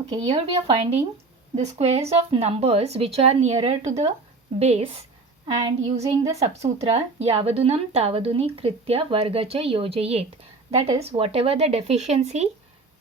Okay, here we are finding the squares of numbers which are nearer to the base and using the subsutra Yavadunam, tavaduni, kritya, vargacha, yojayet. That is, whatever the deficiency,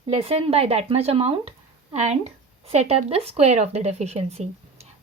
lessen by that much amount and set up the square of the deficiency.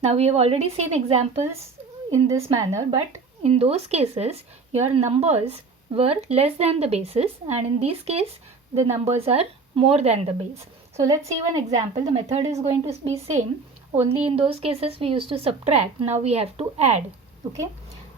Now we have already seen examples in this manner, but in those cases your numbers were less than the bases, and in this case the numbers are more than the base. So let's see one example. The method is going to be same, only in those cases we used to subtract. Now we have to add. Okay.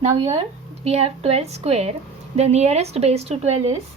Now here we have 12 square. The nearest base to 12 is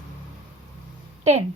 10.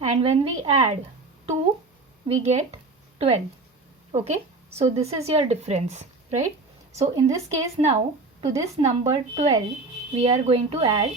And when we add 2, we get 12. Okay. So this is your difference, right? So in this case now, to this number 12, we are going to add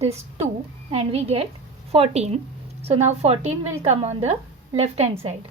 this 2 and we get 14. So now 14 will come on the left hand side.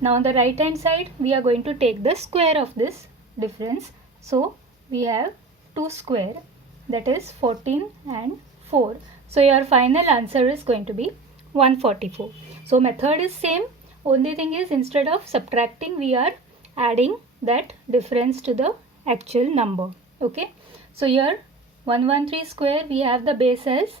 Now on the right hand side, we are going to take the square of this difference. So we have 2 square, that is 14 and 4. So your final answer is going to be 144. So method is same. Only thing is, instead of subtracting, we are adding that difference to the actual number. Okay. So here 113 square, we have the base as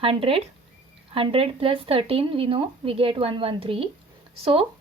100. 100 plus 13, we know we get 113. So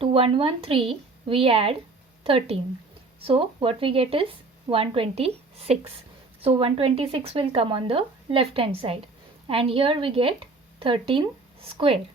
to 113 we add 13. So what we get is 126. So 126 will come on the left hand side. And here we get 13 square.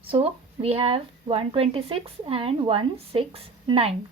So we have 126 and 169.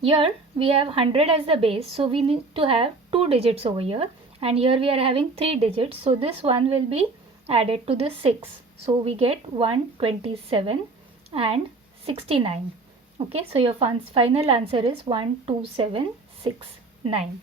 Here we have 100 as the base. So we need to have 2 digits over here. And here we are having 3 digits. So this one will be added to the 6. So we get 127 and 69. Okay, so your final answer is 12769.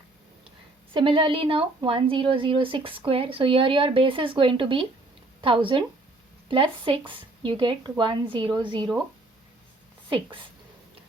Similarly now 1006 square. So here your base is going to be 1000 plus 6, you get 1006.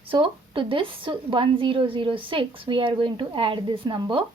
So to this 1006 we are going to add this number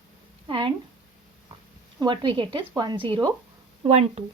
and what we get is 1012.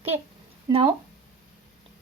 Okay, now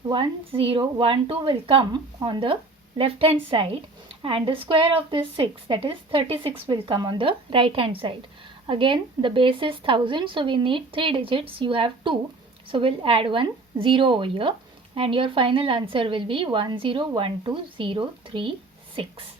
1012 will come on the left hand side and the square of this 6, that is 36, will come on the right hand side. Again the base is 1000, so we need 3 digits. You have 2, so we'll add 1 0 over here and your final answer will be 1012036.